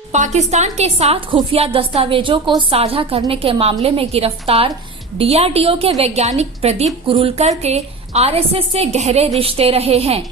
पाकिस्तान के साथ खुफिया दस्तावेजों को साझा करने के मामले में गिरफ्तार डीआरडीओ के वैज्ञानिक प्रदीप कुरुलकर के आरएसएस से गहरे रिश्ते रहे हैं।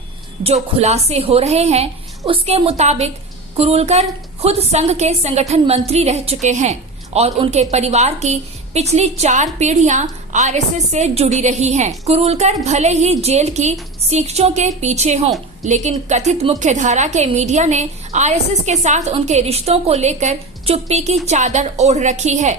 जो खुलासे हो रहे हैं उसके मुताबिक कुरुलकर खुद संघ के संगठन मंत्री रह चुके हैं और उनके परिवार की पिछली 4 पीढ़ियां आरएसएस से जुड़ी रही हैं। कुरुलकर भले ही जेल की शिक्षों के पीछे हों, लेकिन कथित मुख्यधारा के मीडिया ने आरएसएस के साथ उनके रिश्तों को लेकर चुप्पी की चादर ओढ़ रखी है।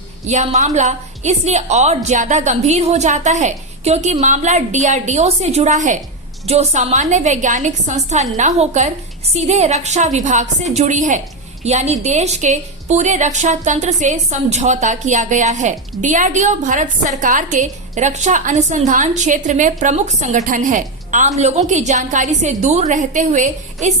यह मामला इसलिए और ज्यादा गंभीर हो जाता है क्योंकि मामला डीआरडीओ से जुड़ा है, जो सामान्य वैज्ञानिक संस्था न होकर सीधे रक्षा विभाग से जुड़ी है, यानी देश के पूरे रक्षा तंत्र से समझौता किया गया है। डीआरडीओ भारत सरकार के रक्षा अनुसंधान क्षेत्र में प्रमुख संगठन है। आम लोगों की जानकारी से दूर रहते हुए इस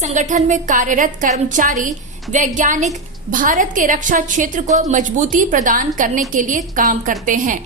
संगठन में कार्यरत कर्मचारी वैज्ञानिक भारत के रक्षा क्षेत्र को मजबूती प्रदान करने के लिए काम करते हैं।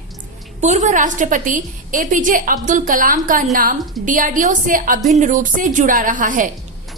पूर्व राष्ट्रपति एपीजे अब्दुल कलाम का नाम डीआरडीओ से अभिन्न रूप से जुड़ा रहा है।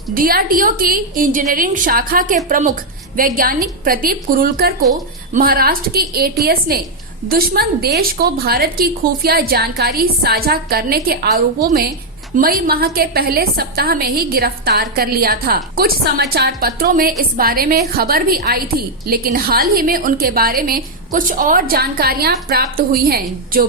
डीआरडीओ की इंजीनियरिंग शाखा के प्रमुख वैज्ञानिक प्रदीप कुरुलकर को महाराष्ट्र की एटीएस ने दुश्मन देश को भारत की खुफिया जानकारी साझा करने के आरोपों में मई माह के पहले सप्ताह में ही गिरफ्तार कर लिया था। कुछ समाचार पत्रों में इस बारे में खबर भी आई थी, लेकिन हाल ही में उनके बारे में कुछ और जानकारियां प्राप्त हुई हैं, जो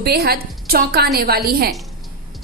बेहद चौंकाने वाली हैं।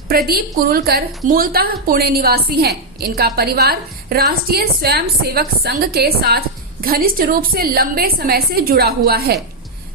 प्रदीप कुरुलकर मूलतः पुणे निवासी हैं। इनका परिवार राष्ट्रीय स्वयं सेवक संघ के साथ घनिष्ठ रूप से लंबे समय से जुड़ा हुआ है।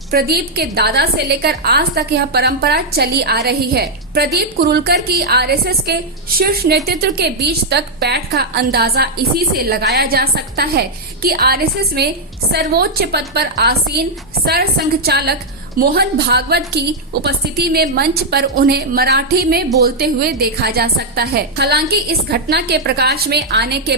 प्रदीप के दादा से लेकर आज तक यह परंपरा चली आ रही है। प्रदीप कुरुलकर की आरएसएस के शीर्ष नेतृत्व के बीच तक पैठ का अंदाजा इसी से लगाया जा सकता है कि आरएसएस में सर्वोच्च पद पर आसीन सर संघचालक मोहन भागवत की उपस्थिति में मंच पर उन्हें मराठी में बोलते हुए देखा जा सकता है। हालांकि इस घटना के प्रकाश में आने के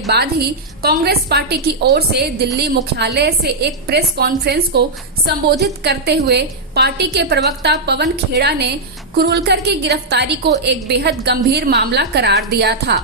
बाद ही कांग्रेस पार्टी की ओर से दिल्ली मुख्यालय से एक प्रेस कॉन्फ्रेंस को संबोधित करते हुए पार्टी के प्रवक्ता पवन खेड़ा ने कुरुलकर की गिरफ्तारी को एक बेहद गंभीर मामला करार दिया था।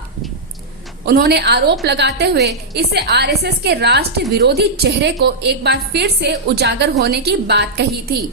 उन्होंने आरोप लगाते हुए इसे आरएसएस के राष्ट्र विरोधी चेहरे को एक बार फिर से उजागर होने की बात कही थी।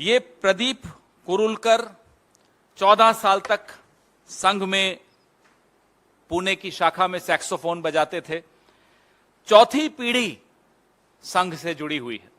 ये प्रदीप कुरुलकर 14 साल तक संघ में पुणे की शाखा में सैक्सोफोन बजाते थे। चौथी पीढ़ी संघ से जुड़ी हुई है,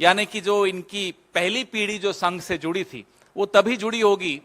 यानी कि जो इनकी पहली पीढ़ी जो संघ से जुड़ी थी वो तभी जुड़ी होगी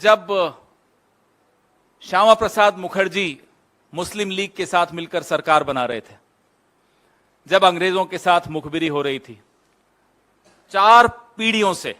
जब श्यामा प्रसाद मुखर्जी मुस्लिम लीग के साथ मिलकर सरकार बना रहे थे, जब अंग्रेजों के साथ मुखबिरी हो रही थी। 4 पीढ़ियों से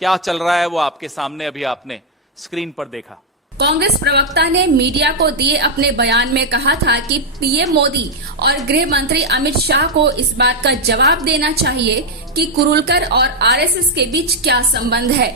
क्या चल रहा है वो आपके सामने अभी आपने स्क्रीन पर देखा। कांग्रेस प्रवक्ता ने मीडिया को दिए अपने बयान में कहा था कि पीएम मोदी और गृह मंत्री अमित शाह को इस बात का जवाब देना चाहिए कि कुरुलकर और आरएसएस के बीच क्या संबंध है,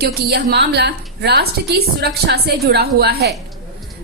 क्योंकि यह मामला राष्ट्र की सुरक्षा से जुड़ा हुआ है।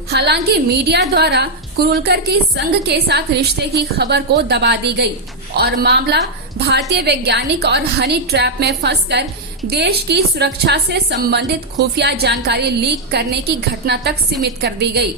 हालांकि मीडिया द्वारा कुरुलकर की संघ के साथ रिश्ते की खबर को दबा दी गई और मामला भारतीय वैज्ञानिक और हनी ट्रैप में फंसकर देश की सुरक्षा से संबंधित खुफिया जानकारी लीक करने की घटना तक सीमित कर दी गई।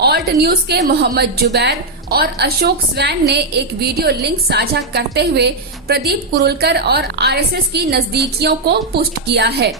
ऑल्ट न्यूज के मोहम्मद जुबैर और अशोक स्वैन ने एक वीडियो लिंक साझा करते हुए प्रदीप कुरुलकर और आरएसएस की नजदीकियों को पुष्ट किया है।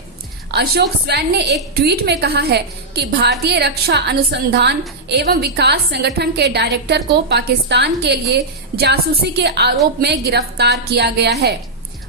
अशोक स्वैन ने एक ट्वीट में कहा है कि भारतीय रक्षा अनुसंधान एवं विकास संगठन के डायरेक्टर को पाकिस्तान के लिए जासूसी के आरोप में गिरफ्तार किया गया है।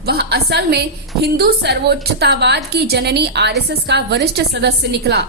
वह असल में हिंदू सर्वोच्चतावाद की जननी आरएसएस का वरिष्ठ सदस्य निकला।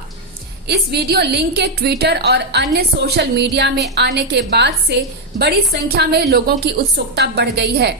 इस वीडियो लिंक के ट्विटर और अन्य सोशल मीडिया में आने के बाद से बड़ी संख्या में लोगों की उत्सुकता बढ़ गई है।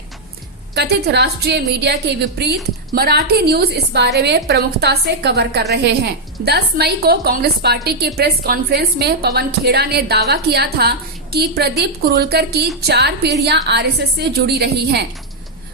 कथित राष्ट्रीय मीडिया के विपरीत मराठी न्यूज इस बारे में प्रमुखता से कवर कर रहे हैं। 10 मई को कांग्रेस पार्टी की प्रेस कॉन्फ्रेंस में पवन खेड़ा ने दावा किया था कि प्रदीप कुरुलकर की 4 पीढ़ियां आरएसएस से जुड़ी रही हैं।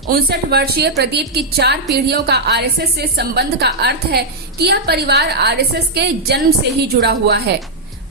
59 वर्षीय प्रदीप की 4 पीढ़ियों का आरएसएस से संबंध का अर्थ है कि यह परिवार आरएसएस के जन्म से ही जुड़ा हुआ है।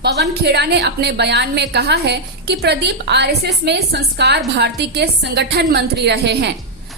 पवन खेड़ा ने अपने बयान में कहा है कि प्रदीप आरएसएस में संस्कार भारती के संगठन मंत्री रहे हैं।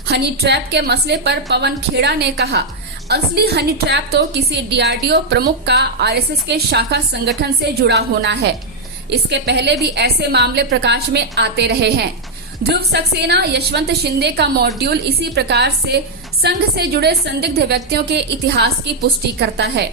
हनी ट्रैप के मसले पर पवन खेड़ा ने कहा, असली हनी ट्रैप तो किसी डीआरडीओ प्रमुख का आरएसएस के शाखा संगठन से जुड़ा होना है। इसके पहले भी ऐसे मामले प्रकाश में आते रहे हैं। ध्रुव सक्सेना, यशवंत शिंदे का मॉड्यूल इसी प्रकार से संघ से जुड़े संदिग्ध व्यक्तियों के इतिहास की पुष्टि करता है।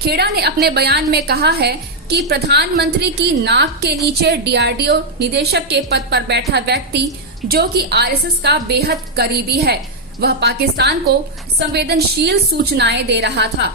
खेड़ा ने अपने बयान में कहा है कि प्रधानमंत्री की नाक के नीचे डीआरडीओ निदेशक के पद पर बैठा व्यक्ति, जो कि आरएसएस का बेहद करीबी है, वह पाकिस्तान को संवेदनशील सूचनाएं दे रहा था।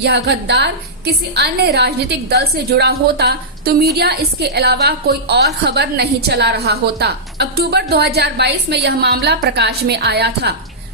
यह गद्दार किसी अन्य राजनीतिक दल से जुड़ा होता तो मीडिया इसके अलावा कोई और खबर नहीं चला रहा होता। अक्टूबर 2022 में यह मामला प्रकाश में आया था।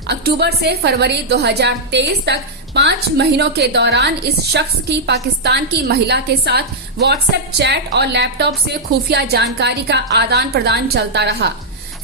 अक्टूबर से फरवरी 2023 तक 5 महीनों के दौरान इस शख्स की पाकिस्तान की महिला के साथ व्हाट्सएप चैट और लैपटॉप से खुफिया जानकारी का आदान प्रदान चलता रहा।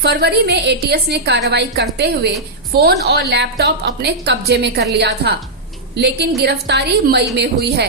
फरवरी में एटीएस ने कार्रवाई करते हुए फोन और लैपटॉप अपने कब्जे में कर लिया था, लेकिन गिरफ्तारी मई में हुई है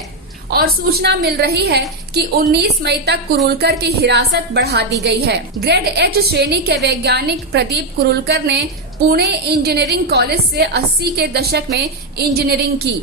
और सूचना मिल रही है कि 19 मई तक कुरुलकर की हिरासत बढ़ा दी गई है। ग्रेड एच श्रेणी के वैज्ञानिक प्रदीप कुरुलकर ने पुणे इंजीनियरिंग कॉलेज से 80 के दशक में इंजीनियरिंग की।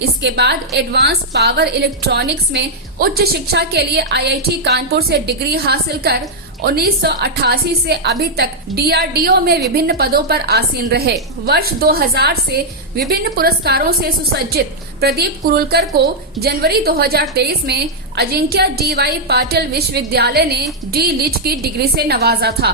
इसके बाद एडवांस पावर इलेक्ट्रॉनिक्स में उच्च शिक्षा के लिए आईआईटी कानपुर से डिग्री हासिल कर 1988 से अभी तक डीआरडीओ में विभिन्न पदों पर आसीन रहे। वर्ष 2000 से विभिन्न पुरस्कारों से सुसज्जित प्रदीप कुरुलकर को जनवरी 2023 में अजिंक्य डी.वाई. पाटिल विश्वविद्यालय ने डी लिट की डिग्री से नवाजा था।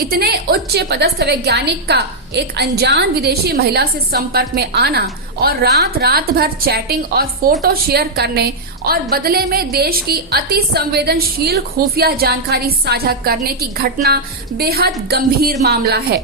इतने उच्च पदस्थ वैज्ञानिक का एक अनजान विदेशी महिला से संपर्क में आना और रात भर चैटिंग और फोटो शेयर करने और बदले में देश की अति संवेदनशील खुफिया जानकारी साझा करने की घटना बेहद गंभीर मामला है।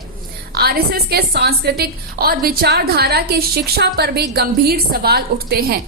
आरएसएस के सांस्कृतिक और विचारधारा की शिक्षा पर भी गंभीर सवाल उठते हैं,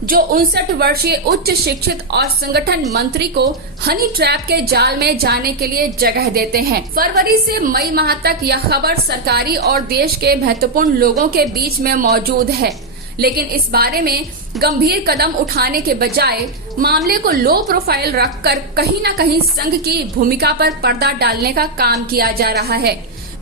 जो 59 वर्षीय उच्च शिक्षित और संगठन मंत्री को हनी ट्रैप के जाल में जाने के लिए जगह देते हैं। फरवरी से मई माह तक यह खबर सरकारी और देश के महत्वपूर्ण लोगों के बीच में मौजूद है, लेकिन इस बारे में गंभीर कदम उठाने के बजाय मामले को लो प्रोफाइल रखकर कहीं न कहीं संघ की भूमिका पर पर्दा डालने का काम किया जा रहा है,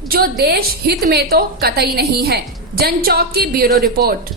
जो देश हित में तो कतई नहीं है। जनचौक की ब्यूरो रिपोर्ट।